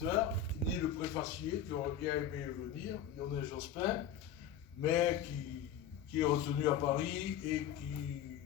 l'auteur, ni le préfacier, qui aurait bien aimé venir, Lionel Jospin, mais qui est retenu à Paris et qui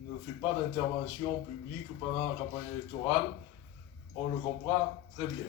ne fait pas d'intervention publique pendant la campagne électorale. On le comprend très bien.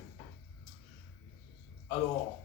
Alors,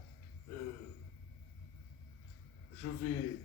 je vais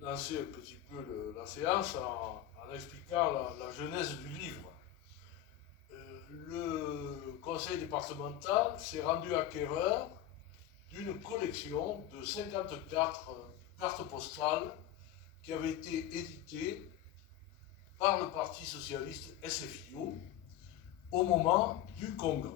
lancer un petit peu la séance en expliquant la genèse du livre. Le conseil départemental s'est rendu acquéreur d'une collection de 54 cartes postales qui avait été éditée par le Parti socialiste SFIO au moment du congrès.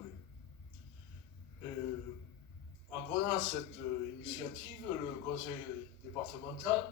En prenant cette initiative, le conseil départemental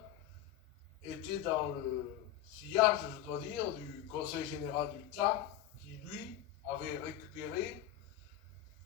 était dans le sillage, je dois dire, du conseil général du TAR, qui lui avait récupéré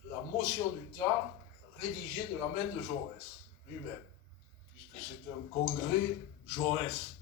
la motion du TAR rédigée de la main de Jaurès lui-même, puisque c'est un congrès Jaurès.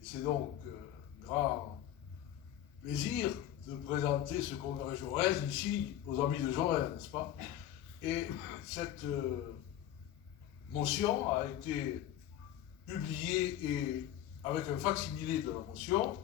Et c'est donc un grand plaisir de présenter ce congrès Jaurès ici aux amis de Jaurès, n'est-ce pas? Et cette motion a été publiée et avec un facsimilé de la motion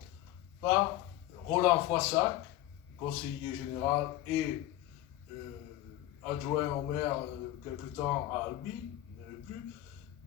par Roland Foissac, conseiller général et adjoint au maire quelque temps à Albi, il n'en est plus,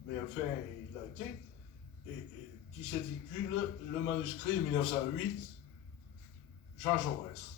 mais enfin il l'a été, et qui s'intitule Le manuscrit de 1908, Jean Jaurès,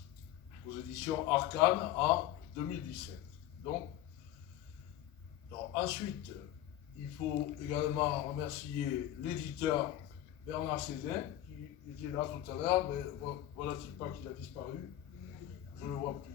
aux éditions Arcane en 2017. Donc, ensuite, il faut également remercier l'éditeur Bernard Cézanne, qui était là tout à l'heure, mais voilà-t-il pas qu'il a disparu? Je ne le vois plus.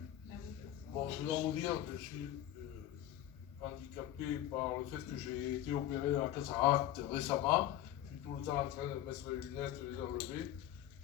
Bon, je dois vous dire que je suis handicapé par le fait que j'ai été opéré de la cataracte récemment. Je suis tout le temps en train de mettre les lunettes, de les enlever,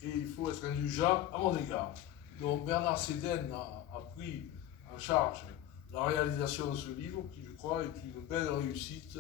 et il faut être indulgent à mon égard. Donc Bernard Cézanne a pris en charge la réalisation de ce livre, qui je crois est une belle réussite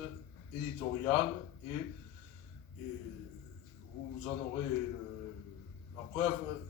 éditoriale, et vous en aurez la preuve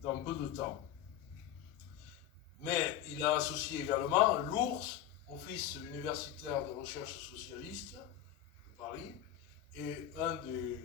dans peu de temps. Mais il a associé également l'OURSS, Office universitaire de recherche socialiste de Paris, et un des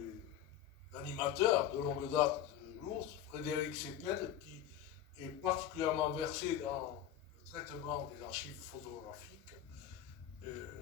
animateurs de longue date de l'OURSS, Frédéric Seped, qui est particulièrement versé dans le traitement des archives photographiques,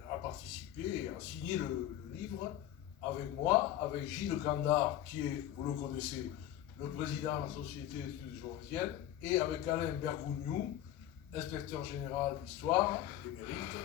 a participé et a signé le livre avec moi, avec Gilles Candard, qui est, vous le connaissez, le président de la Société d'études jauresiennes, et avec Alain Bergougnou, inspecteur général d'histoire, émérite,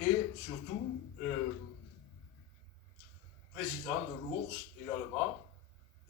et surtout président de l'OURSS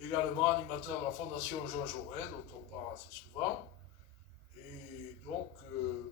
également animateur de la Fondation Jean Jaurès, dont on parle assez souvent. Et donc,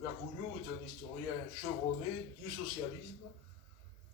Bergougnou est un historien chevronné du socialisme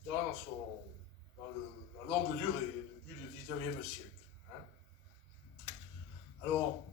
dans la longue durée, depuis le XIXe siècle. Hein. Alors,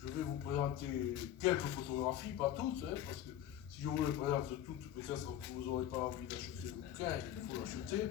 je vais vous présenter quelques photographies, pas toutes, hein, parce que si je vous les présente toutes, peut-être que vous n'aurez pas envie d'acheter le bouquin, il faut l'acheter.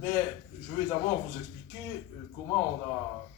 Mais je vais d'abord vous expliquer comment on a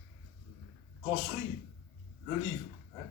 construit le livre. Hein.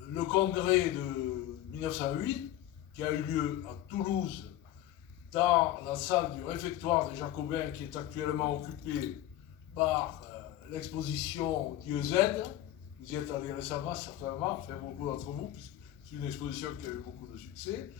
Le congrès de 1908, qui a eu lieu à Toulouse, dans la salle du réfectoire des Jacobins, qui est actuellement occupée par l'exposition Dieu Z. Vous y êtes allé récemment, certainement, enfin beaucoup d'entre vous, puisque c'est une exposition qui a eu beaucoup de succès.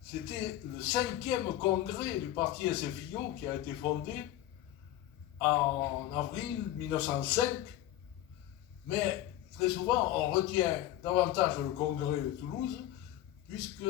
C'était le 5e congrès du parti SFIO qui a été fondé en avril 1905, mais très souvent on retient davantage le congrès de Toulouse, puisque,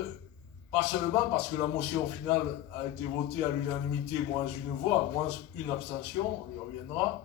pas seulement parce que la motion finale a été votée à l'unanimité, moins une voix, moins une abstention, on y reviendra,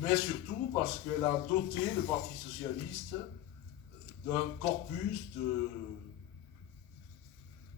mais surtout parce qu'elle a doté le Parti socialiste d'un corpus de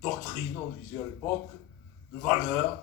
doctrines, on disait à l'époque, de valeurs,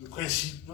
de principes,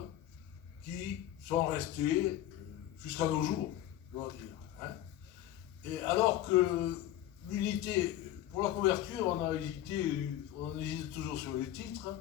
qui sont restés jusqu'à nos jours, je dois dire. Hein. Et alors que l'unité, pour la couverture, on hésite toujours sur les titres.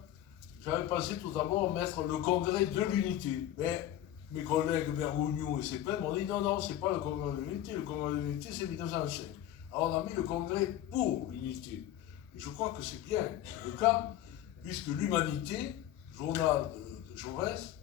J'avais pensé tout d'abord mettre le congrès de l'unité, mais mes collègues Bergougnou et Seped m'ont dit non, c'est pas le congrès de l'unité, le congrès de l'unité c'est 1905. Alors on a mis le Congrès pour l'unité. Et je crois que c'est bien le cas, puisque l'Humanité, journal de Jaurès,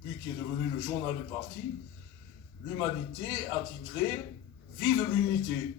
puis qui est devenu le journal du parti, l'Humanité a titré « Vive l'unité »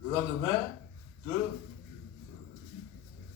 le lendemain de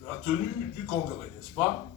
la tenue du Congrès, n'est-ce pas?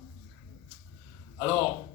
Alors,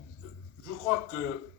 je crois que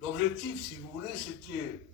l'objectif, si vous voulez, c'était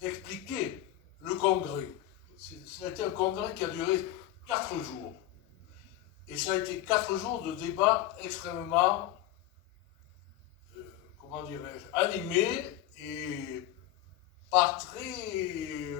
d'expliquer le Congrès. C'était un Congrès qui a duré 4 jours. Et ça a été 4 jours de débats extrêmement, comment dirais-je, animés et pas très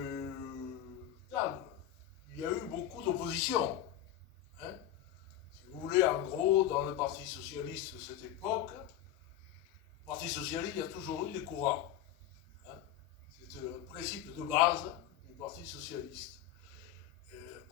calmes. Il y a eu beaucoup d'opposition. Hein? Si vous voulez, en gros, dans le Parti socialiste de cette époque, le Parti socialiste, il y a toujours eu des courants. Hein? C'est le principe de base du Parti socialiste.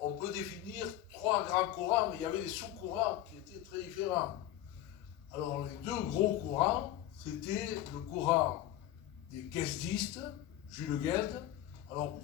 On peut définir 3 grands courants, mais il y avait des sous-courants qui étaient très différents. Alors, les 2 gros courants, c'était le courant des guesdistes, Jules Guesde, alors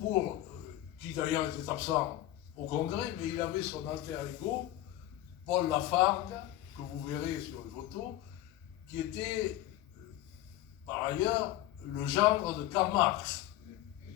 qui d'ailleurs était absent au Congrès, mais il avait son alter ego, Paul Lafargue, que vous verrez sur les photos, qui était par ailleurs le gendre de Karl Marx,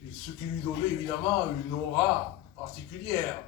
et ce qui lui donnait évidemment une aura particulière.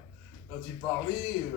Quand il parlait,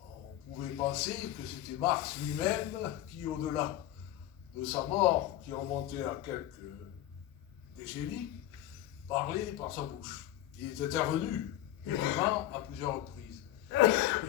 on pouvait penser que c'était Marx lui-même qui, au-delà de sa mort, qui remontait à quelques décennies, parlait par sa bouche. Il est intervenu, évidemment, à plusieurs reprises.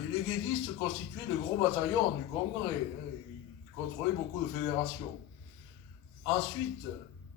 Et les guédistes constituaient le gros bataillon du Congrès. Ils contrôlaient beaucoup de fédérations. Ensuite,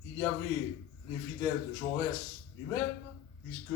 il y avait les fidèles de Jaurès lui-même, puisque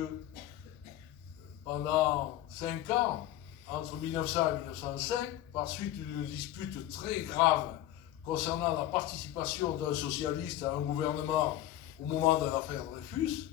pendant 5 ans, entre 1900 et 1905, par suite d'une dispute très grave concernant la participation d'un socialiste à un gouvernement au moment de l'affaire Dreyfus,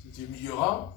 c'était Mitterrand,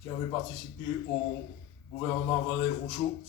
qui avait participé au gouvernement Valère-Rousseau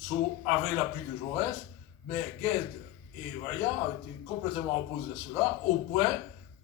avec l'appui de Jaurès, mais Guesde et Vaillant étaient complètement opposés à cela, au point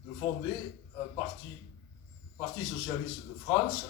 de fonder un parti socialiste de France,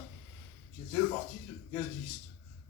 qui était le parti guesdiste.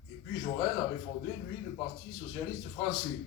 Et puis Jaurès avait fondé, lui, le Parti socialiste français.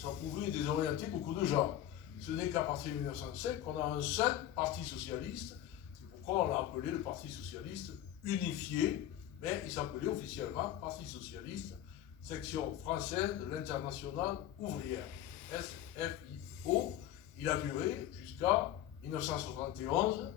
Ça pouvait désorienter beaucoup de gens. Ce n'est qu'à partir de 1905 qu'on a un seul parti socialiste. C'est pourquoi on l'a appelé le Parti socialiste unifié, mais il s'appelait officiellement Parti socialiste, section française de l'Internationale ouvrière, SFIO. Il a duré jusqu'à 1971,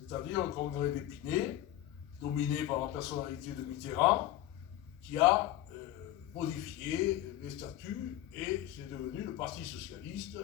c'est-à-dire le congrès d'Épinay, dominé par la personnalité de Mitterrand, qui a modifié les statuts et c'est devenu le Parti socialiste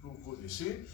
que vous connaissez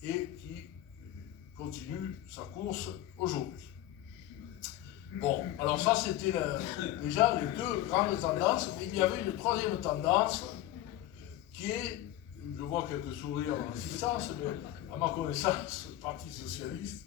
et qui continue sa course aujourd'hui. Bon, alors ça c'était déjà les 2 grandes tendances, mais il y avait une 3e tendance qui est, je vois quelques sourires en assistance, mais à ma connaissance, le Parti socialiste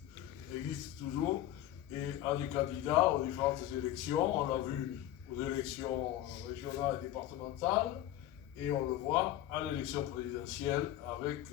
existe toujours et a des candidats aux différentes élections. On l'a vu aux élections régionales et départementales, et on le voit à l'élection présidentielle avec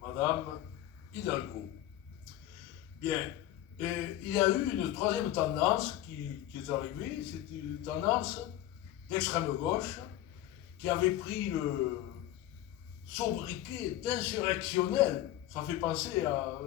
Madame Hidalgo. Bien, et il y a eu une 3e tendance qui est arrivée, c'était une tendance d'extrême gauche qui avait pris le sobriquet d'insurrectionnel. Ça fait penser à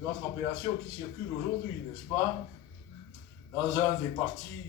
notre appellation qui circule aujourd'hui, n'est-ce pas? Dans un des partis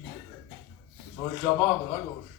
réclamants de la gauche,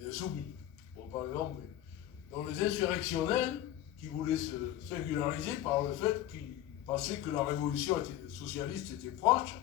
les soumis, pour pas les nommer. Donc les insurrectionnels qui voulaient se singulariser par le fait qu'ils pensaient que la révolution socialiste était proche,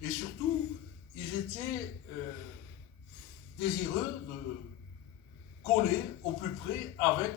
et surtout, ils étaient désireux de coller au plus près avec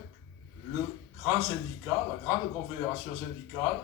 le grand syndicat, la grande confédération syndicale,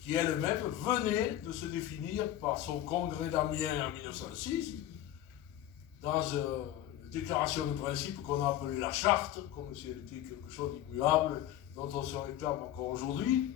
qui elle-même venait de se définir par son congrès d'Amiens en 1906, dans une déclaration de principe qu'on a appelée la charte, comme si elle était quelque chose d'immuable, dont on se réclame encore aujourd'hui.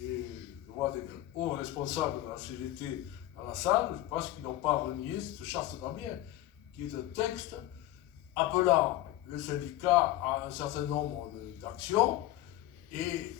Et je vois des hauts responsables de la CGT dans la salle, je pense qu'ils n'ont pas renié cette charte d'Amiens, qui est un texte appelant le syndicat à un certain nombre d'actions, et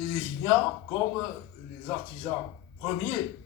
les désignant comme les artisans premiers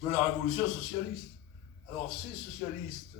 de la révolution socialiste. Alors ces socialistes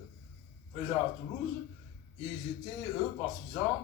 présents à Toulouse, ils étaient, eux, partisans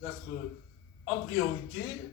d'être en priorité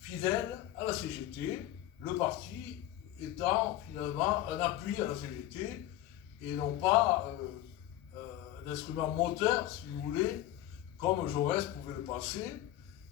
fidèles à la CGT, le parti étant finalement un appui à la CGT et non pas un instrument moteur, si vous voulez, comme Jaurès pouvait le penser,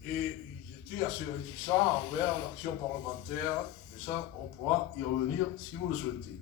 et ils étaient assez réticents envers l'action parlementaire, mais ça, on pourra y revenir si vous le souhaitez.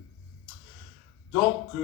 Donc,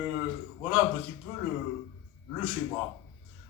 voilà un petit peu le schéma.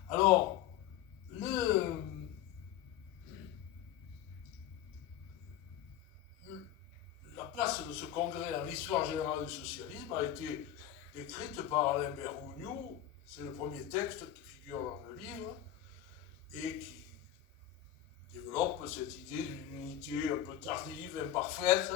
Alors, la place de ce congrès dans l'histoire générale du socialisme a été décrite par Alain Bergogneau, c'est le premier texte qui figure dans le livre, et qui développe cette idée d'une unité un peu tardive, imparfaite,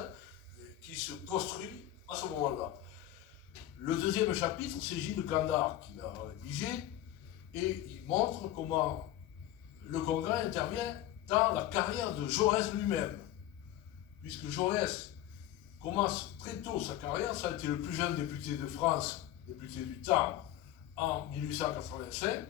qui se construit à ce moment-là. Le deuxième chapitre, c'est Gilles Candard qui l'a rédigé, et il montre comment le Congrès intervient dans la carrière de Jaurès lui-même. Puisque Jaurès commence très tôt sa carrière, ça a été le plus jeune député de France, député du temps, en 1885,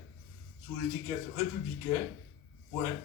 sous l'étiquette républicain, point,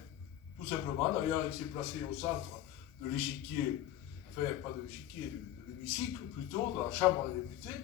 tout simplement. D'ailleurs, il s'est placé au centre de l'échiquier, enfin, pas de l'échiquier, de l'hémicycle plutôt, dans la Chambre des députés.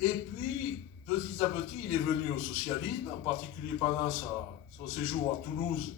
Et puis, petit à petit, il est venu au socialisme, en particulier pendant son séjour à Toulouse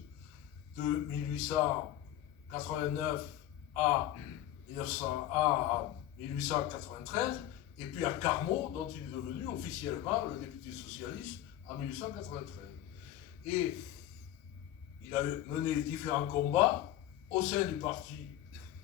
de 1889 à 1893, et puis à Carmaux, dont il est devenu officiellement le député socialiste en 1893. Et il a mené différents combats au sein du parti,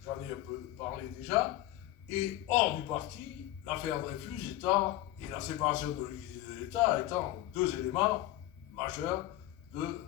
j'en ai un peu parlé déjà, et hors du parti, l'affaire Dreyfus étant, et la séparation de l'Église et de l'État étant deux éléments majeurs de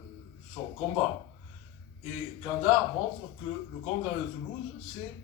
son combat. Et Candard montre que le Congrès de Toulouse, c'est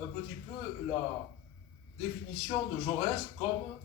un petit peu la définition de Jaurès comme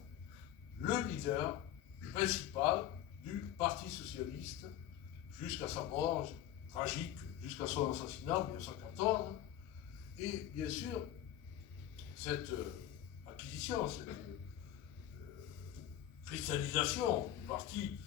le leader principal du Parti socialiste jusqu'à sa mort tragique, jusqu'à son assassinat en 1914. Et bien sûr, cette acquisition, cette cristallisation du parti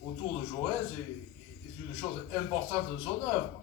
autour de Jaurès est une chose importante de son œuvre,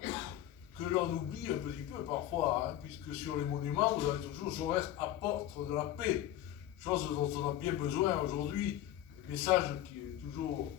que l'on oublie un petit peu parfois, hein, puisque sur les monuments, vous avez toujours Jaurès apôtre de la paix, chose dont on a bien besoin aujourd'hui, un message qui est toujours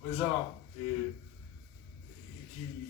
présent et qui,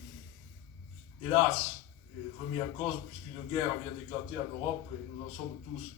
hélas, est remis en cause puisqu'une guerre vient d'éclater en Europe et nous en sommes tous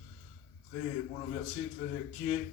très bouleversés, très inquiets.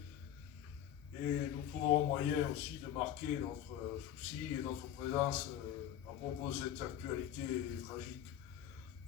Et nous trouverons moyen aussi de marquer notre souci et notre présence à propos de cette actualité tragique.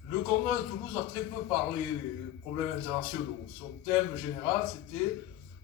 Le Congrès de Toulouse a très peu parlé des problèmes internationaux. Son thème général, c'était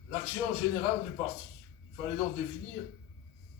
l'action générale du parti. Il fallait donc définir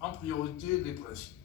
en priorité les principes.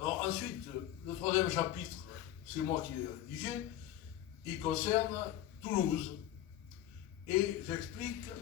Alors ensuite, le troisième chapitre, c'est moi qui l'ai rédigé, il concerne Toulouse. Et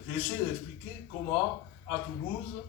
j'essaie d'expliquer comment, à Toulouse,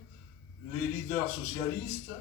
les leaders socialistes,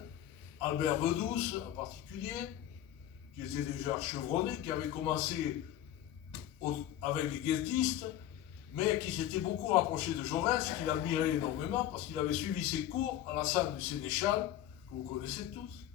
Albert Bedouce en particulier, qui était déjà chevronné, qui avait commencé avec les guettistes, mais qui s'était beaucoup rapproché de Jaurès, qu'il admirait énormément, parce qu'il avait suivi ses cours à la salle du Sénéchal, que vous connaissez tous,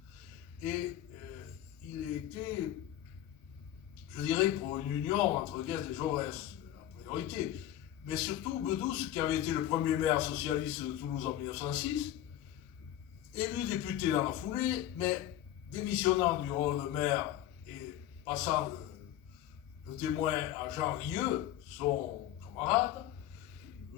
et il était, je dirais, pour une union entre Guest et Jaurès, la priorité. Mais surtout Bedouce, qui avait été le premier maire socialiste de Toulouse en 1906, élu député dans la foulée, mais démissionnant du rôle de maire et passant le témoin à Jean Rieux, son camarade,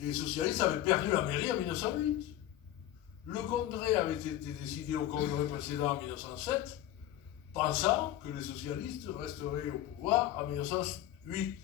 les socialistes avaient perdu la mairie en 1908. Le congrès avait été décidé au congrès précédent en 1907, pensant que les socialistes resteraient au pouvoir en 1908.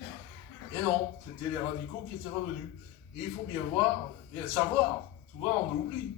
Et non, c'était les radicaux qui étaient revenus. Et il faut bien savoir, souvent on oublie,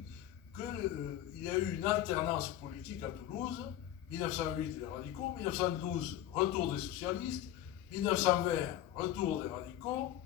qu'il y a eu une alternance politique à Toulouse, 1908 les radicaux, 1912 retour des socialistes, 1920 retour des radicaux,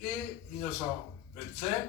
et 1925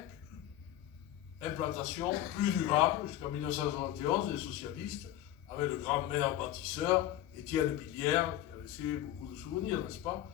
implantation plus durable jusqu'en 1971 des socialistes, avec le grand maire bâtisseur Étienne Billière, qui avait laissé beaucoup de souvenirs, n'est-ce pas?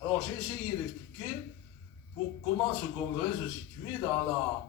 Alors j'ai essayé d'expliquer comment ce congrès se situait dans la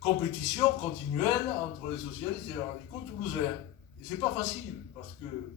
compétition continuelle entre les socialistes et les radicaux toulousains. Et c'est pas facile, parce que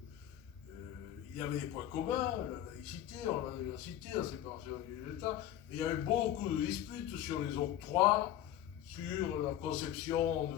il y avait des points communs, la laïcité, on l'a déjà cité, la séparation de l'État, mais il y avait beaucoup de disputes sur les octrois, sur la conception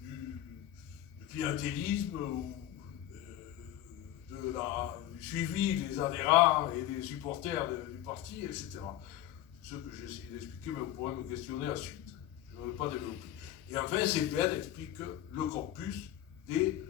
du clientélisme ou du suivi des adhérents et des supporters du parti, etc. C'est ce que j'ai essayé d'expliquer, mais vous pourrez me questionner à la suite. Je ne veux pas développer. Et enfin, CPN explique le corpus des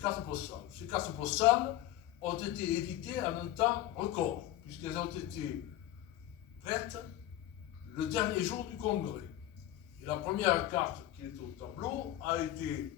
cartes postales. Ces cartes postales ont été éditées en un temps record, puisqu'elles ont été prêtes le dernier jour du congrès. Et la première carte qui est au tableau a été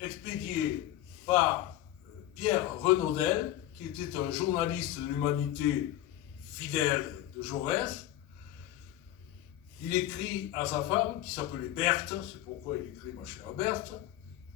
expédiée par Pierre Renaudel, qui était un journaliste de l'Humanité fidèle de Jaurès. Il écrit à sa femme, qui s'appelait Berthe, c'est pourquoi il écrit ma chère Berthe,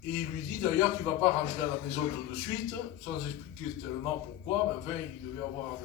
et il lui dit d'ailleurs qu'il ne va pas rentrer à la maison tout de suite, sans expliquer tellement pourquoi, mais enfin, il devait avoir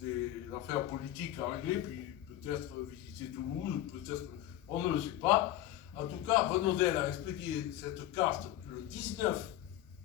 des affaires politiques à régler, puis peut-être visiter Toulouse, peut-être, on ne le sait pas. En tout cas, Renaudel a expédié cette carte le 19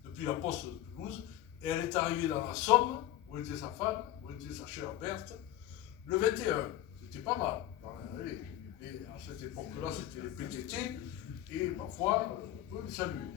depuis la poste de Toulouse, et elle est arrivée dans la Somme, où était sa femme, où était sa chère Berthe, le 21. C'était pas mal. À cette époque-là, c'était les PTT, et ma foi, on peut les saluer.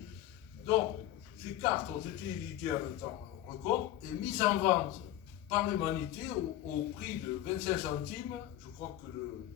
Donc, ces cartes ont été éditées en un temps record et mises en vente par l'Humanité au prix de 25 centimes. Je crois que le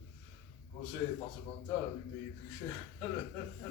conseil départemental a dû payer plus cher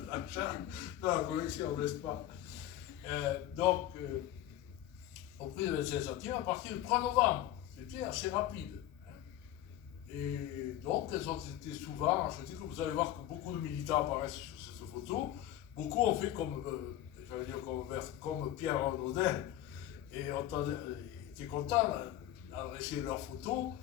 l'achat dans la collection, n'est-ce pas? Au prix de 25 centimes à partir du 3 novembre. C'était assez rapide. Et donc, elles ont été souvent achetées. Vous allez voir que beaucoup de militants apparaissent sur cette photo. Beaucoup ont fait comme Pierre Renaudel et ont été contents d'adresser leurs photos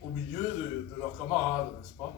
au milieu de leurs camarades, n'est-ce pas?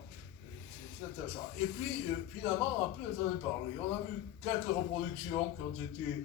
C'est intéressant. Et puis, finalement, on a pu entendre parler. On a vu quelques reproductions qui ont été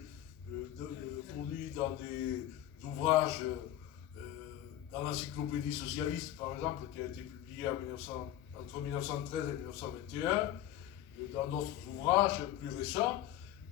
fournies dans des ouvrages. Dans l'encyclopédie socialiste, par exemple, qui a été publiée entre 1913 et 1921, dans d'autres ouvrages plus récents,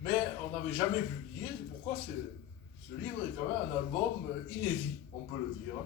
mais on n'avait jamais publié, c'est pourquoi ce livre est quand même un album inédit, on peut le dire.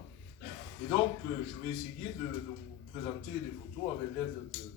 Et donc, je vais essayer de vous présenter des photos avec l'aide de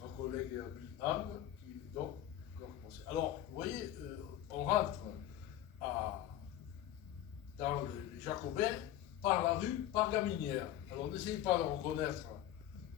ma collègue et amie Anne, qui donc va commencer. Alors, vous voyez, on rentre dans les Jacobins, par la rue Pargaminière. Alors n'essayez pas de reconnaître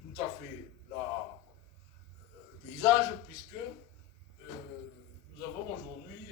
tout à fait le paysage, puisque nous avons aujourd'hui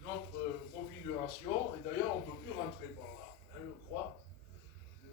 notre configuration, et d'ailleurs on ne peut plus rentrer par là, hein, je crois.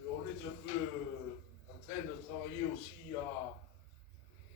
On est un peu en train de travailler aussi à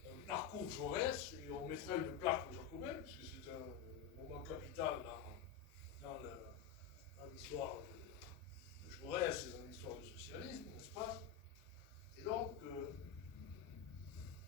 un parcours Jaurès, et on mettra une plaque aux Jacobins, puisque c'est un moment capital dans l'histoire Jaurès, c'est dans l'histoire du socialisme, n'est-ce pas? Et donc,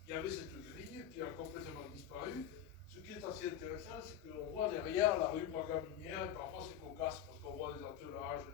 il y avait cette grille qui a complètement disparu. Ce qui est assez intéressant, c'est qu'on voit derrière la rue Pargaminière, et parfois c'est cocasse, parce qu'on voit des attelages,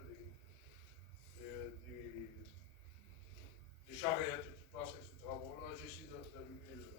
des charrettes qui passent, etc. Bon, là, j'essaie d'allumer le...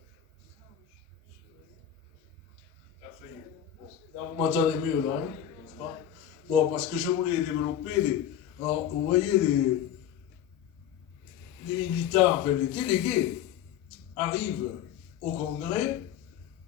Là, ça y est. Bon, là, vous m'entendez mieux, là, hein, n'est-ce pas? Bon, parce que je voulais développer Alors, vous voyez, les militants, enfin les délégués, arrivent au congrès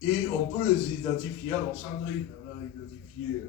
et on peut les identifier. Alors, Sandrine a identifié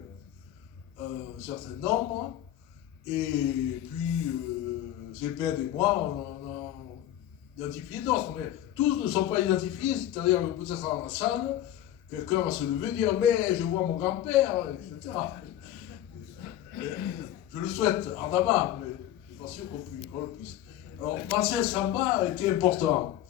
un certain nombre, et puis Zéped et moi, on a identifié d'autres, mais tous ne sont pas identifiés, c'est-à-dire que peut-être dans la salle, quelqu'un va se lever et dire « mais je vois mon grand-père », etc. Je le souhaite ardemment, mais je ne suis pas sûr qu'on le puisse. Alors, Marcel Samba a été important.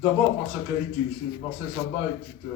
D'abord par sa qualité. Marcel Samba était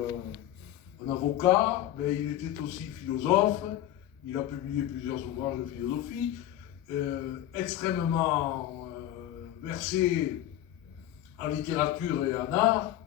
un avocat, mais il était aussi philosophe. Il a publié plusieurs ouvrages de philosophie. Extrêmement versé en littérature et en art.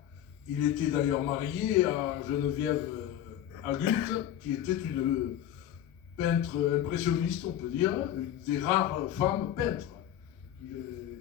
Il était d'ailleurs marié à Geneviève Agut, qui était une peintre impressionniste, on peut dire, une des rares femmes peintres.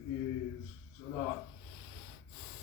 Et ça l'a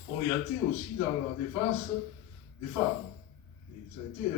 orienté aussi dans la défense des femmes. Et ça a été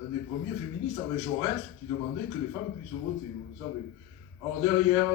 un des premiers féministes avec Jaurès qui demandait que les femmes puissent voter, vous le savez. Alors derrière,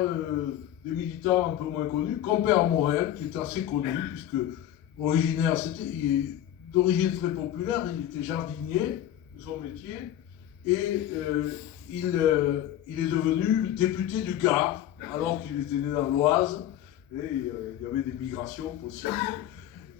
des militants un peu moins connus, comme Père Morel, qui est assez connu, puisque originaire, d'origine très populaire, il était jardinier de son métier, et il est devenu député du Gard, alors qu'il était né dans l'Oise, et il y avait des migrations possibles.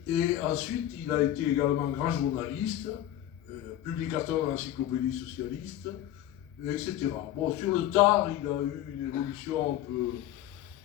Et ensuite, il a été également grand journaliste, publicateur de l'encyclopédie socialiste, etc. Bon, sur le tard, il a eu une évolution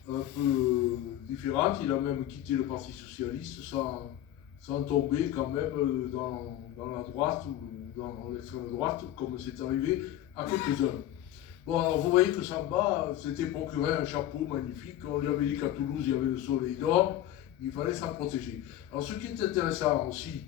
un peu différente. Il a même quitté le Parti socialiste sans tomber quand même dans la droite ou dans l'extrême droite, comme c'est arrivé à quelques-uns. Bon, alors vous voyez que Samba s'était procuré un chapeau magnifique. On lui avait dit qu'à Toulouse, il y avait le soleil d'or. Il fallait s'en protéger. Alors ce qui est intéressant aussi,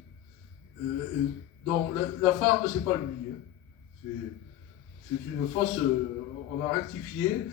donc la Fargue, c'est pas lui. Hein. C'est une fausse. On a rectifié.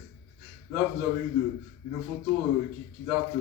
Là, vous avez eu une photo qui date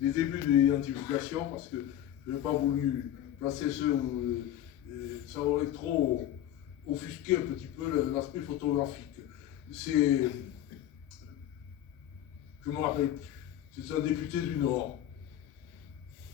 des débuts de l'identification, parce que je n'ai pas voulu placer ceux où ça aurait trop offusqué un petit peu l'aspect photographique. Je me rappelle, c'est un député du Nord.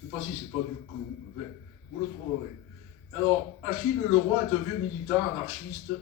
Je ne sais pas si c'est pas du Clou, mais vous le trouverez. Alors, Achille Leroy est un vieux militant anarchiste,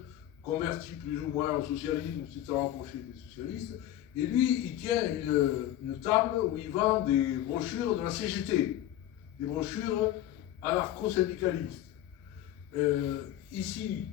converti plus ou moins au socialisme, s'est rapproché des socialistes, et lui, il tient une table où il vend des brochures de la CGT, des brochures anarcho-syndicalistes. Ici,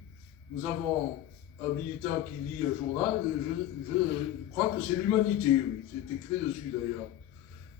nous avons un militant qui lit un journal, je crois que c'est l'Humanité, oui, c'est écrit dessus d'ailleurs.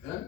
Hein?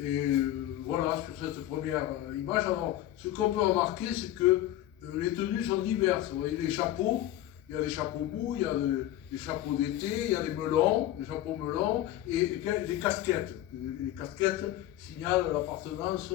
Et voilà, sur cette première image. Alors, ce qu'on peut remarquer, c'est que les tenues sont diverses. Vous voyez les chapeaux, il y a des chapeaux mous, il y a des chapeaux d'été, il y a des melons, des chapeaux melons, et des casquettes. Les casquettes signalent l'appartenance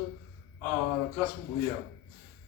à la classe ouvrière.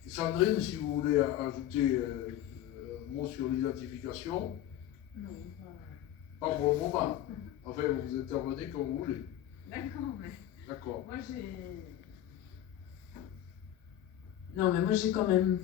Et Sandrine, si vous voulez ajouter un mot sur l'identification. Non, pas pour le moment. Enfin, vous intervenez comme vous voulez. D'accord, mais. D'accord. Moi, j'ai. Non, mais moi j'ai quand même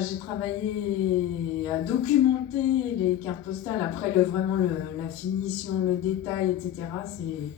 j'ai travaillé à documenter les cartes postales. Après, vraiment la finition, le détail, etc. C'est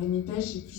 Rémi Pêche et puis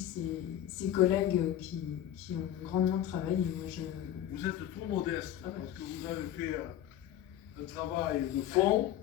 ses collègues qui ont grandement travaillé. Moi, Vous êtes trop modeste, parce que vous avez fait un travail de fond,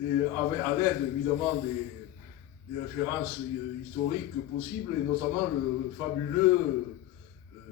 et à l'aide évidemment des références historiques possibles, et notamment le fabuleux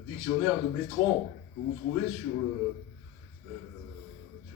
dictionnaire de Métron que vous trouvez sur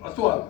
la toile.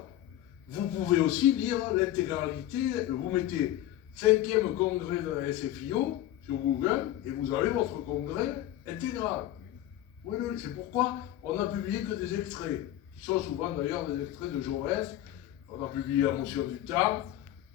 Vous pouvez aussi lire l'intégralité, vous mettez 5e congrès de la SFIO sur Google, et vous avez votre congrès intégral. Oui, c'est pourquoi on n'a publié que des extraits, qui sont souvent d'ailleurs des extraits de Jaurès. On a publié la motion du temps,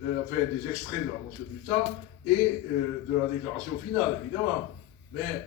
enfin des extraits de la motion du temps, et de la déclaration finale, évidemment. Mais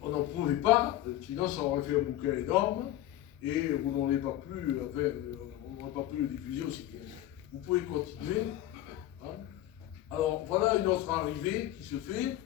on n'en pouvait pas, sinon ça aurait fait un bouquin énorme, et vous n'aurez pas pu, enfin, on n'aurait pas pu le diffuser aussi bien. Vous pouvez continuer. Hein. Alors, voilà une autre arrivée qui se fait.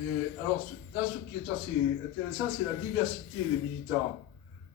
Et, alors, là, ce qui est assez intéressant, c'est la diversité des militants.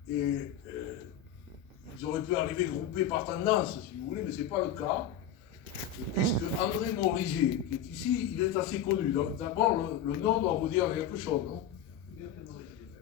Et ils auraient pu arriver groupés par tendance, si vous voulez, mais ce n'est pas le cas. Puisque André Morizet, qui est ici, il est assez connu. D'abord, le nom doit vous dire quelque chose, non?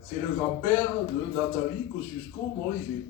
C'est le grand-père de Nathalie Kosciusko-Morizet.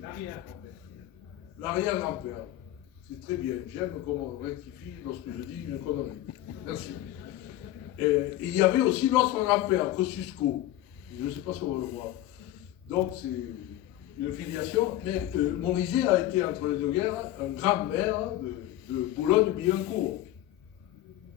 L'arrière-grand-père. C'est très bien. J'aime comment on rectifie lorsque je dis une connerie. Merci. Et il y avait aussi l'autre grand-père, Kosciusko. Je ne sais pas si on va le voir. Donc c'est une filiation. Mais Morizet a été, entre les deux guerres, un grand maire de Boulogne-Billancourt.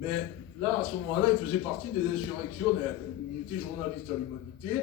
Mais là, à ce moment-là, il faisait partie des insurrectionnaires. Il était journaliste à l'Humanité.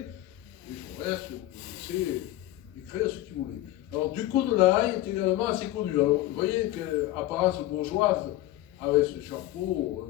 Et Jaurès, il écrire ce qu'il voulait. Alors, Ducos de la Haye est également assez connu. Alors, vous voyez qu'apparence bourgeoise avec ce chapeau,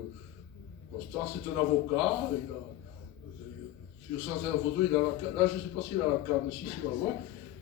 Constant, c'est un avocat. Sur certaines photos, il a là, je ne sais pas s'il a la canne, si, on va le voir.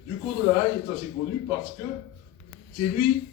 Ducos de la Haye est assez connu parce que C'est lui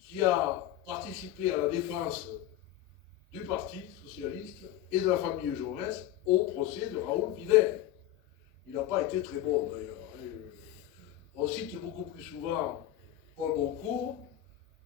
qui a participé à la défense du Parti socialiste et de la famille Jaurès au procès de Raoul Villain. Il n'a pas été très bon d'ailleurs. On cite beaucoup plus souvent Paul Boncourt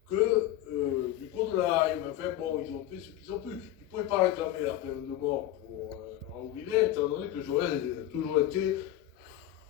que du coup de la haine. Enfin bon, ils ont fait ce qu'ils ont pu. Ils ne pouvaient pas réclamer la peine de mort pour Raoul Villain, étant donné que Jaurès a toujours été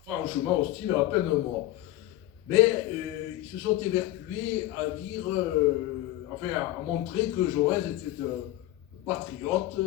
franchement hostile à la peine de mort. Mais ils se sont évertués à dire, enfin à montrer que Jaurès était un patriote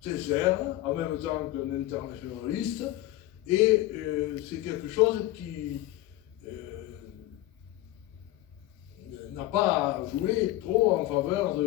sincère, en même temps qu'un internationaliste, et c'est quelque chose qui n'a pas joué trop en faveur du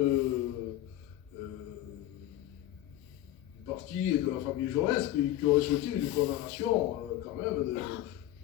parti et de la famille Jaurès, qui aurait souhaité une condamnation quand même de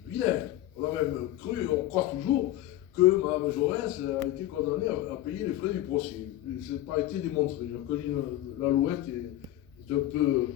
Villain. On a même cru, on croit toujours, que Mme Jaurès a été condamnée à payer les frais du procès. Ça n'a pas été démontré. Jacqueline Lalouette est un peu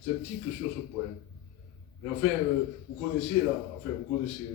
sceptique sur ce point. Mais enfin, vous connaissez,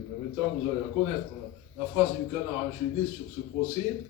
mais maintenant vous allez la connaître, la phrase du canard enchaîné sur ce procès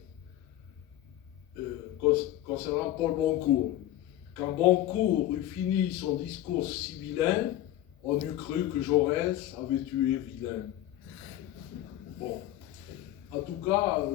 concernant Paul Boncourt. Quand Boncourt eut fini son discours sibyllin, on eût cru que Jaurès avait tué Villain. Bon, en tout cas,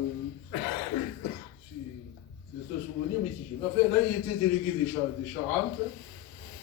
c'est un souvenir mitigé. Mais enfin, là, il était délégué des Charentes,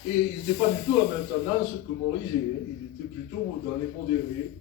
et il n'était pas du tout la même tendance que Morizet. Il était plutôt dans les modérés.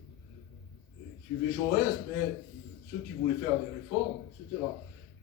Il suivait Jaurès, mais ceux qui voulaient faire des réformes, etc.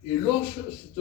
Et Loche, c'est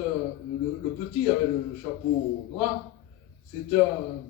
le petit avec le chapeau noir, c'est un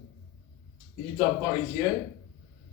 militant parisien,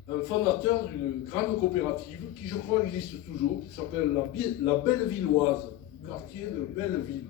un fondateur d'une grande coopérative qui, je crois, existe toujours, qui s'appelle la Bellevilloise, quartier de Belleville.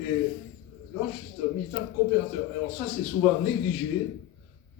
Et Loche, c'est un militant coopérateur. Alors ça, c'est souvent négligé,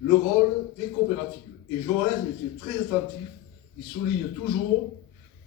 le rôle des coopératives. Et Jaurès était très attentif, il souligne toujours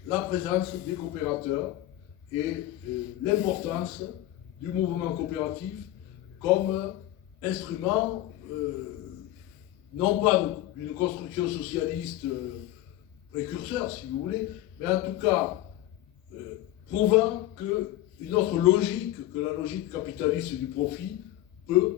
la présence des coopérateurs et l'importance du mouvement coopératif comme instrument non pas d'une construction socialiste précurseur, si vous voulez, mais en tout cas prouvant qu'une autre logique que la logique capitaliste du profit peut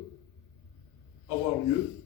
avoir lieu.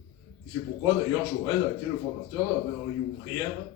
Et c'est pourquoi d'ailleurs Jaurès a été le fondateur de la Bergerie ouvrière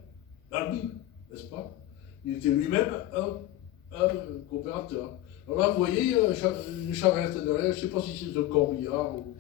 d'Albi, n'est-ce pas? Il était lui-même un coopérateur. Alors là, vous voyez une charrette derrière, je ne sais pas si c'est un corbillard ou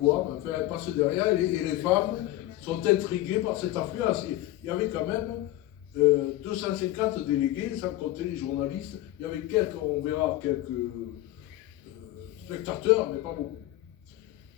quoi, mais enfin, elle passe derrière et les femmes sont intriguées par cette affluence. Il y avait quand même 250 délégués, sans compter les journalistes. Il y avait on verra quelques spectateurs, mais pas beaucoup.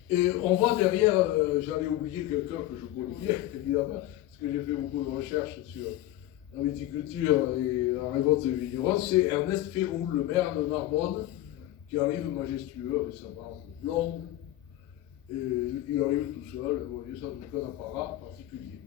Et on voit derrière, j'allais oublier quelqu'un que je connais bien, évidemment, parce que j'ai fait beaucoup de recherches sur la viticulture et la révolte des vignerons, c'est Ernest Féroul, le maire de Narbonne, qui arrive majestueux avec sa barbe blonde. Et il arrive tout seul, vous voyez, sans aucun apparat particulier.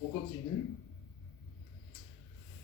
On continue.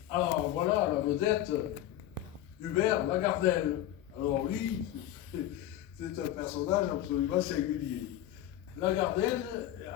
Alors voilà la vedette, Hubert Lagardelle. Alors lui, c'est un personnage absolument singulier. Lagardelle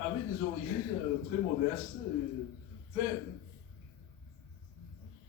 avait des origines très modestes.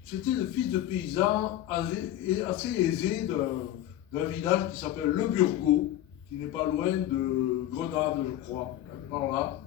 C'était le fils de paysan assez aisé d'un village qui s'appelle Le Burgot, qui n'est pas loin de Grenade, je crois, par là.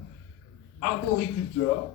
Arboriculteur.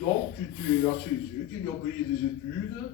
Donc, tu es assez aisé, qui lui ont payé des études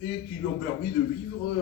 et qui lui ont permis de vivre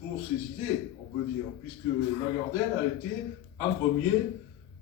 pour ses idées, on peut dire, puisque Lagardelle a été, en premier,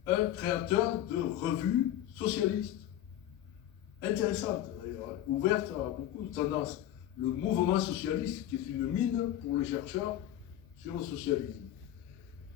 un créateur de revues socialistes. Intéressante d'ailleurs, ouverte à beaucoup de tendances. Le mouvement socialiste, qui est une mine pour les chercheurs sur le socialisme.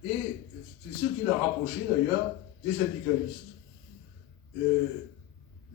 Et c'est ce qui l'a rapproché d'ailleurs des syndicalistes.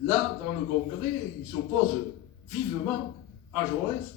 Là, dans le congrès, il s'oppose vivement à Jaurès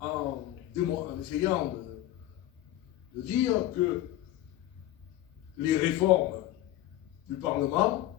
en essayant de dire que les réformes du Parlement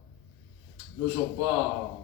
ne sont pas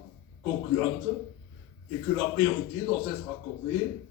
concluantes et que la priorité doit être accordée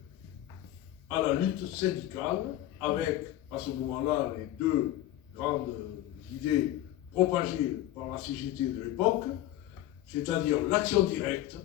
à la lutte syndicale avec, à ce moment-là, les deux grandes idées propagées par la CGT de l'époque, c'est-à-dire l'action directe.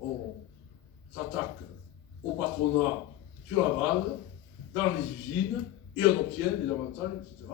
On s'attaque au patronat sur la base, dans les usines, et on obtient des avantages, etc.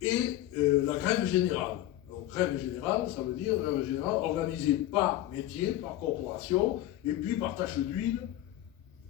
Et la grève générale. Donc grève générale, ça veut dire grève générale organisée par métier, par corporation, et puis par tâche d'huile,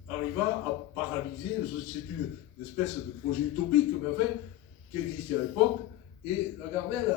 arriva à paralyser, c'est une espèce de projet utopique, mais enfin, qui existait à l'époque, et Lagardelle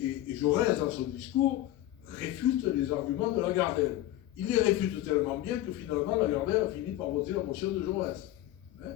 et Jaurès, dans son discours, réfute les arguments de Lagardelle. Il les réfute tellement bien que finalement Lagardelle a fini par voter la motion de Jaurès. Hein,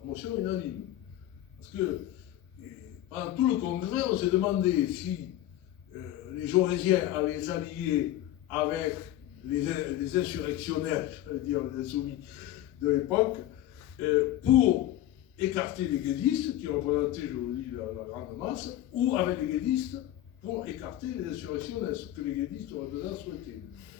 la motion unanime. Parce que pendant tout le congrès, on s'est demandé si les Jaurésiens allaient s'allier avec les insurrectionnaires, j'allais dire les insoumis de l'époque, pour écarter les guédistes, qui représentaient, je vous dis, la grande masse, ou avec les guédistes pour écarter les insurrectionnaires, ce que les guédistes auraient déjà souhaité.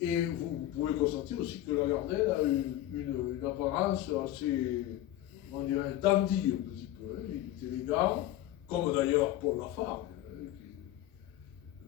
Et vous pouvez constater aussi que Lagardelle a une apparence assez, on dirait, dandy un petit peu. Hein. Il était élégant, comme d'ailleurs Paul Lafargue,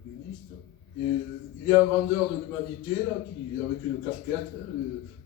qui est le guédiste. Et il y a un vendeur de l'humanité, là, qui, avec une casquette, hein,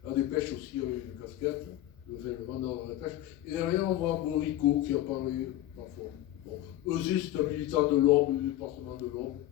la Dépêche aussi avec une casquette, le vendeur de la Dépêche. Et derrière, on voit Bourrico qui a parlé parfois. Bon, Eusé, c'est un militant de l'Orbe, du département de l'Orbe,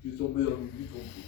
qui est tombé dans l'oubli complet.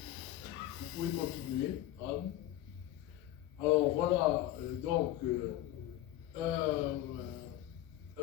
Vous pouvez continuer, Anne. Alors voilà, donc, un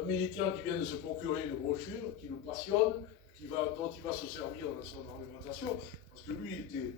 militant qui vient de se procurer une brochure, qui le passionne, dont il va se servir dans son argumentation, parce que lui était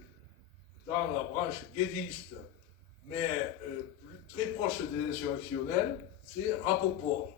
dans la branche guédiste, mais très proche des insurrectionnels, c'est Rapoport.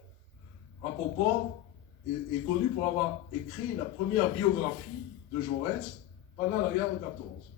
Rapoport est connu pour avoir écrit la première biographie de Jaurès pendant la guerre de 14.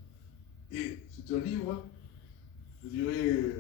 Et c'est un livre, je dirais,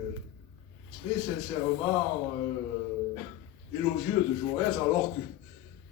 très sincèrement élogieux de Jaurès, alors que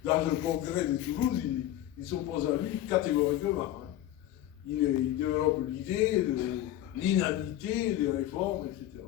dans le congrès de Toulouse, il s'oppose à lui catégoriquement. Hein. Il développe l'idée de l'inanité des réformes, etc.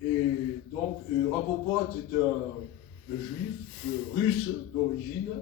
Et donc, Rapoport était un juif russe d'origine,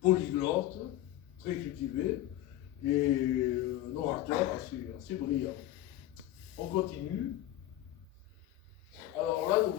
polyglotte, très cultivé, et un orateur assez brillant. On continue. Alors là, nous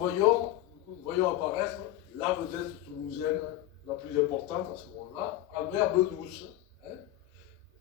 voyons apparaître la vedette toulousaine la plus importante à ce moment-là, Albert Bedouce. Hein.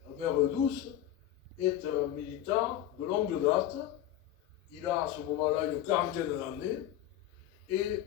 Albert Bedouce est un militant de longue date. Il a à ce moment-là une quarantaine d'années et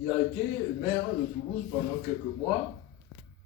il a été maire de Toulouse pendant quelques mois,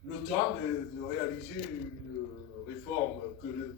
le temps de réaliser une réforme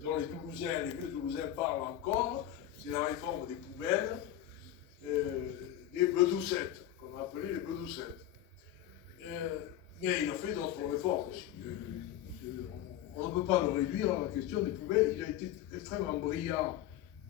dont les vieux Toulousains parlent encore, c'est la réforme des poubelles, des bedoucettes, qu'on a appelé les bedoucettes. Mais il a fait d'autres réformes aussi. On ne peut pas le réduire à la question des poubelles. Il a été extrêmement brillant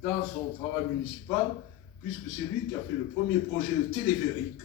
dans son travail municipal, puisque c'est lui qui a fait le premier projet de téléphérique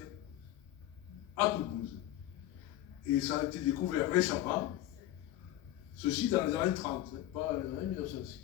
à Toulouse. Et ça a été découvert récemment, ceci dans les années 30, pas dans les années 1906.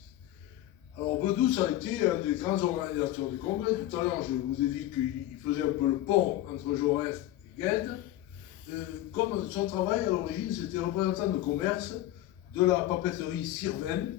Alors Bedouce a été un des grands organisateurs du congrès. Tout à l'heure, je vous ai dit qu'il faisait un peu le pont entre Jaurès et Gued. Comme son travail à l'origine, c'était représentant de commerce de la papeterie Sirven,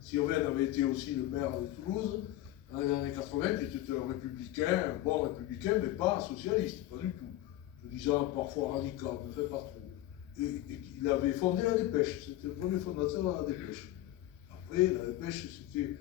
Sirven avait été aussi le maire de Toulouse dans les années 80, qui était un républicain, un bon républicain, mais pas socialiste, pas du tout. Je disais parfois radical, mais fait pas trop. Et il avait fondé la Dépêche, c'était le premier fondateur de la Dépêche. Après, la Dépêche, elle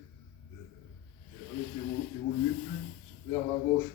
avait évolué plus vers la gauche.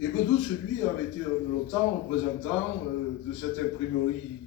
Et Bedouce, lui, avait été longtemps représentant de cette imprimerie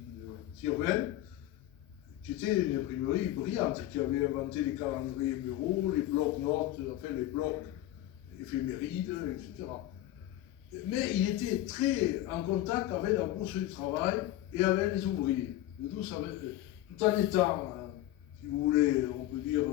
Sirven, qui était une imprimerie brillante, qui avait inventé les calendriers muraux, les blocs-notes, enfin les blocs éphémérides, etc. Mais il était très en contact avec la bourse du travail et avec les ouvriers. Bedouce avait, tout en étant, si vous voulez, on peut dire,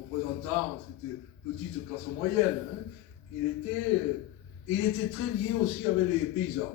représentant, c'était petite classe moyenne, hein, il était très lié aussi avec les paysans.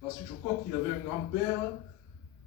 Parce que je crois qu'il avait un grand-père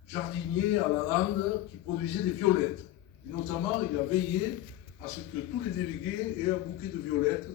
jardinier à la lande qui produisait des violettes. Et notamment, il a veillé à ce que tous les délégués aient un bouquet de violettes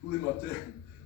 tous les matins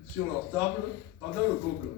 sur leur table pendant le congrès.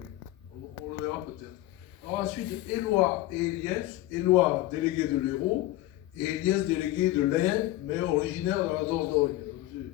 On le verra peut-être. Alors ensuite, Éloi et Éliès, Éloi délégué de l'Hérault, et Éliès délégué de l'Ain, mais originaire de la Dordogne.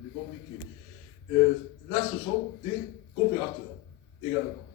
C'est compliqué. Là, ce sont des coopérateurs également.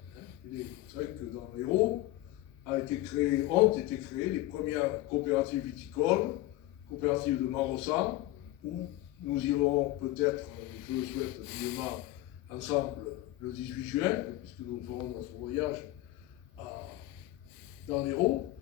C'est vrai que dans l'Hérault ont été créées les premières coopératives viticoles, coopératives de Maraussan, où nous irons peut-être, je le souhaite vivement, ensemble le 18 juin, puisque nous ferons notre voyage dans l'Hérault,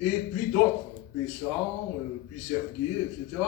et puis d'autres, Pessan, puis Serguier, etc.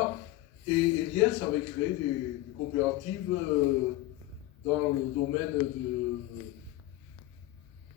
Et Eliès avait créé des coopératives dans le domaine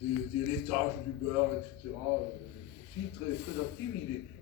des laitages, du beurre, etc. Aussi très, très actifs,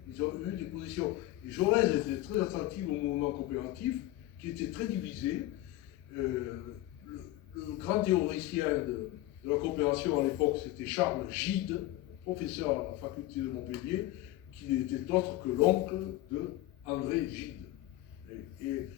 ils ont eu des positions. Et Jaurès était très attentif au mouvement coopératif, qui était très divisé. Le grand théoricien de la coopération à l'époque, c'était Charles Gide, professeur à la faculté de Montpellier, qui n'était autre que l'oncle de André Gide. Et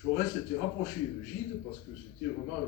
Jaurès s'était rapproché de Gide parce que c'était vraiment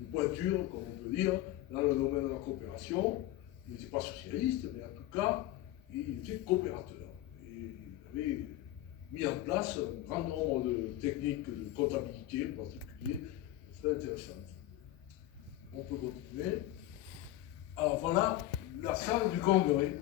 une pointure, comme on peut dire, dans le domaine de la coopération. Il n'était pas socialiste, mais en tout cas, il était coopérateur. Et il avait mis en place un grand nombre de techniques de comptabilité en particulier, très intéressantes. On peut continuer. Alors voilà la salle du congrès,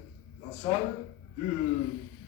la salle du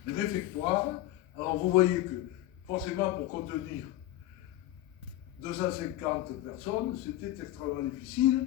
réfectoire. Alors vous voyez que forcément pour contenir 250 personnes, c'était extrêmement difficile,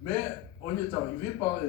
mais on y est arrivé par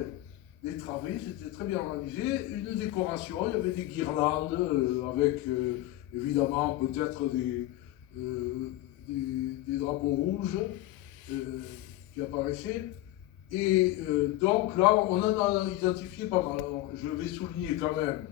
des travées, c'était très bien organisé, une décoration, il y avait des guirlandes avec évidemment peut-être des drapeaux rouges qui apparaissaient. Et donc là, on en a identifié pas mal. Alors, je vais souligner quand même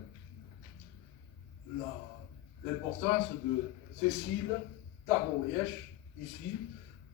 l'importance de Cécile Tarbourièche, ici,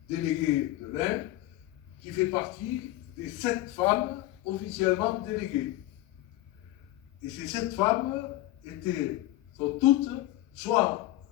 déléguée de l'Ain, qui fait partie des 7 femmes officiellement déléguées. Et ces 7 femmes sont toutes soit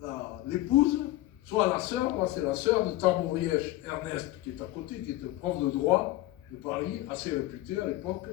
l'épouse, soit la sœur. Là, c'est la sœur de Tarbourièche, Ernest, qui est à côté, qui est un prof de droit de Paris, assez réputé à l'époque,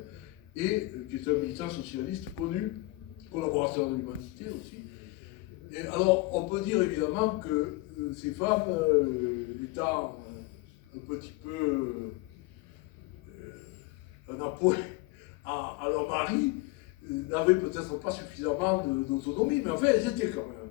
et qui est un militant socialiste connu, collaborateur de l'Humanité aussi. Et alors, on peut dire évidemment que ces femmes, étant un petit peu un appoint à leur mari, n'avaient peut-être pas suffisamment d'autonomie, mais enfin, elles étaient quand même.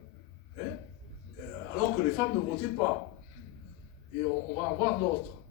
Hein, alors que les femmes ne votaient pas. Et on va en voir d'autres.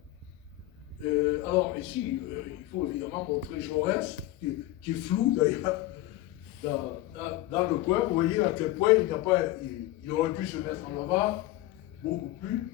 Alors ici, il faut évidemment montrer Jaurès, qui est flou d'ailleurs, dans le coin. Vous voyez à quel point il aurait pu se mettre en avant beaucoup plus.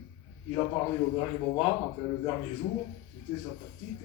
Il a parlé au dernier moment, enfin le dernier jour, c'était sa tactique.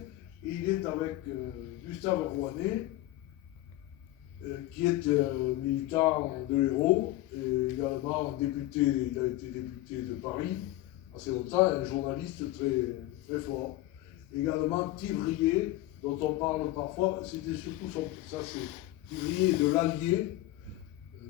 Et il est avec Gustave Rouanet, qui est militant de l'Hérault, et également député, il a été député de Paris assez longtemps, un journaliste très, très fort. Également Thivrier, dont on parle parfois, c'était surtout ça c'est Thivrier de l'Allier,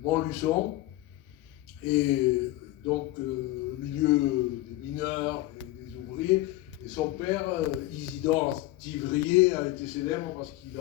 Montluçon, et donc milieu des mineurs et des ouvriers. Et son père, Isidore Thivrier, a été célèbre parce qu'il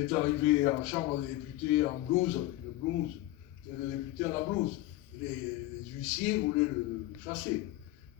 est arrivé à la Chambre des députés en blouse, le blouse, c'est le député à la blouse. Les huissiers voulaient le chasser.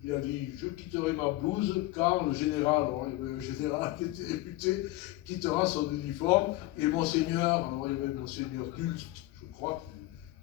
Il a dit, je quitterai ma blouse car le général, alors il y avait un général qui était député, quittera son uniforme, et Monseigneur, alors il y avait Monseigneur Culte, je crois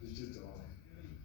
qu'il était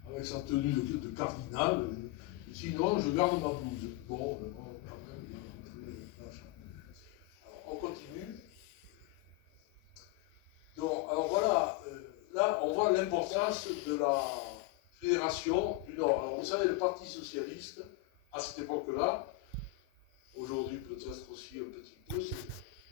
avec sa tenue de cardinal, sinon je garde ma blouse. Bon, quand même, alors, on continue. Donc, alors voilà, là on voit l'importance de la fédération du Nord. Alors vous savez, le Parti socialiste, à cette époque-là, aujourd'hui peut-être aussi un petit peu,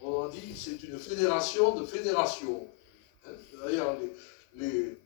on a dit c'est une fédération de fédérations. Hein, d'ailleurs, les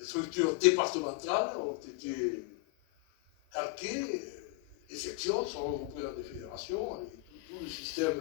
structures départementales ont été calquées, les sections sont regroupées dans des fédérations, et tout le système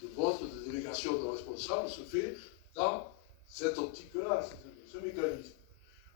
de vote, de délégation de responsables se fait dans cette optique-là, ce mécanisme.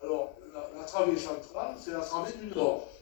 Alors, la travée centrale, c'est la travée du Nord.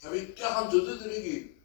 Il y avait 42 délégués.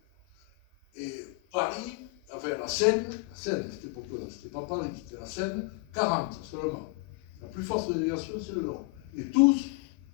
Et Paris, enfin la Seine, à cette époque-là, c'était pas Paris, c'était la Seine, 40 seulement. La plus forte délégation, c'est le Nord. Et tous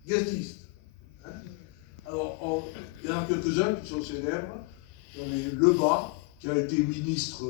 guestistes. Hein. Alors, il y en a quelques-uns qui sont célèbres. Il y avait Lebas, qui a été ministre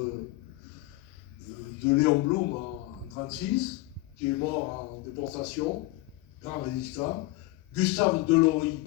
de Léon Blum en 1936, qui est mort en déportation, grand résistant. Gustave Delory,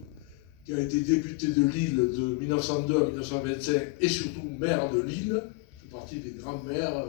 qui a été député de Lille de 1902 à 1925 et surtout maire de Lille, fait partie des grands maires,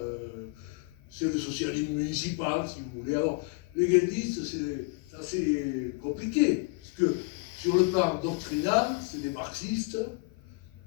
c'est le socialisme municipal, si vous voulez. Alors, les guédistes, c'est assez compliqué, parce que sur le plan doctrinal, c'est des marxistes,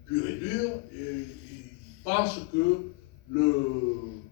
purs et durs, et ils pensent que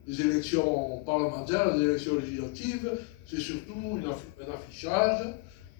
les élections parlementaires, les élections législatives, c'est surtout un affichage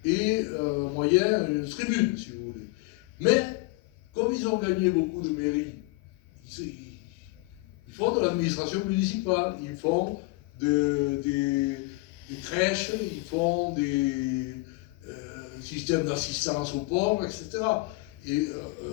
et un moyen, une tribune, si vous voulez. Mais, comme ils ont gagné beaucoup de mairies, ils font de l'administration municipale, ils font des crèches, ils font des systèmes d'assistance aux pauvres, etc. Et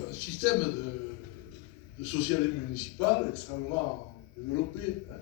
un système de socialisme municipal extrêmement développé. Hein.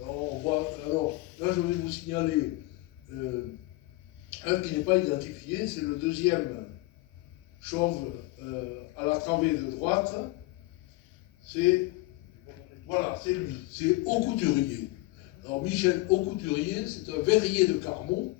Alors, là, je vais vous signaler un qui n'est pas identifié, c'est le deuxième chauve à la travée de droite. Voilà, c'est lui, c'est Aucouturier. Alors, Michel Aucouturier, c'est un verrier de Carmaux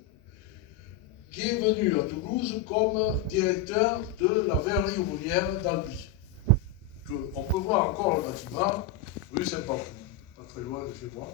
qui est venu à Toulouse comme directeur de la verrerie ouvrière d'Albi. On peut voir encore le bâtiment, rue Saint-Paul, pas très loin de chez moi,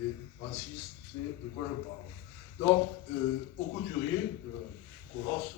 et Francis sait de quoi je parle. Donc, Aucouturier, Colosse,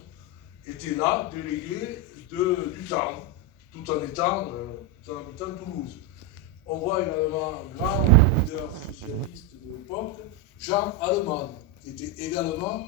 était là, délégué du temps, tout en habitant Toulouse. On voit également un grand leader socialiste de l'époque, Jean Allemann, qui était également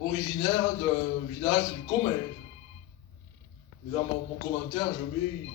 originaire d'un village du Comminges. Et dans mon commentaire, je mets,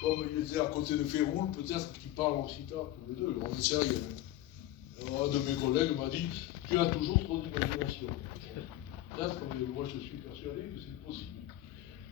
comme il était à côté de Féroul, peut-être qu'il parle occitan tous les deux, on ne sait rien. Alors, un de mes collègues m'a dit, tu as toujours trop d'imagination. Peut-être, mais moi je suis persuadé que c'est possible.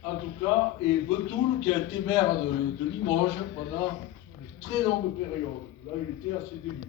En tout cas, et Betoul, qui a été maire de Limoges pendant une très longue période. Là, il était à ses débuts.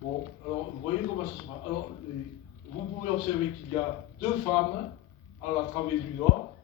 Bon, alors, vous voyez comment ça se passe. Alors, vous pouvez observer qu'il y a deux femmes à la travée du Nord.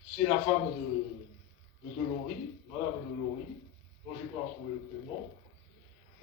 C'est la femme de Delory, Madame Delory, dont j'ai pas retrouvé le prénom,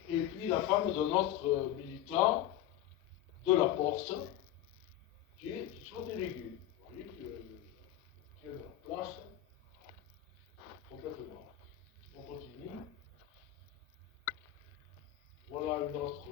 et puis la femme d'un autre militant de la Porte, qui sont délégués. Vous voyez qu'ils tiennent leur place complètement. On continue. Voilà une autre.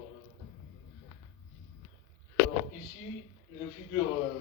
Alors ici, une figure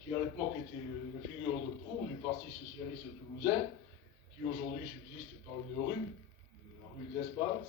qui à l'époque était une figure de proue du Parti socialiste toulousain, qui aujourd'hui subsiste par une rue, la rue d'Esbald,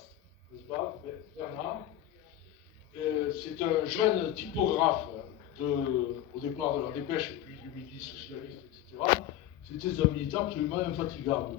Bernard. C'est un jeune typographe au départ de la Dépêche et puis du Midi socialiste, etc. C'était un militant absolument infatigable.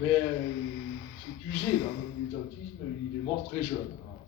Mais il s'est usé dans le militantisme, il est mort très jeune. Alors,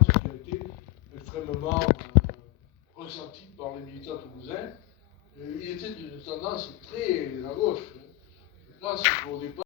ce qui a été extrêmement ressenti par les militants toulousains. Il était d'une tendance très à gauche. Je pense qu'au départ,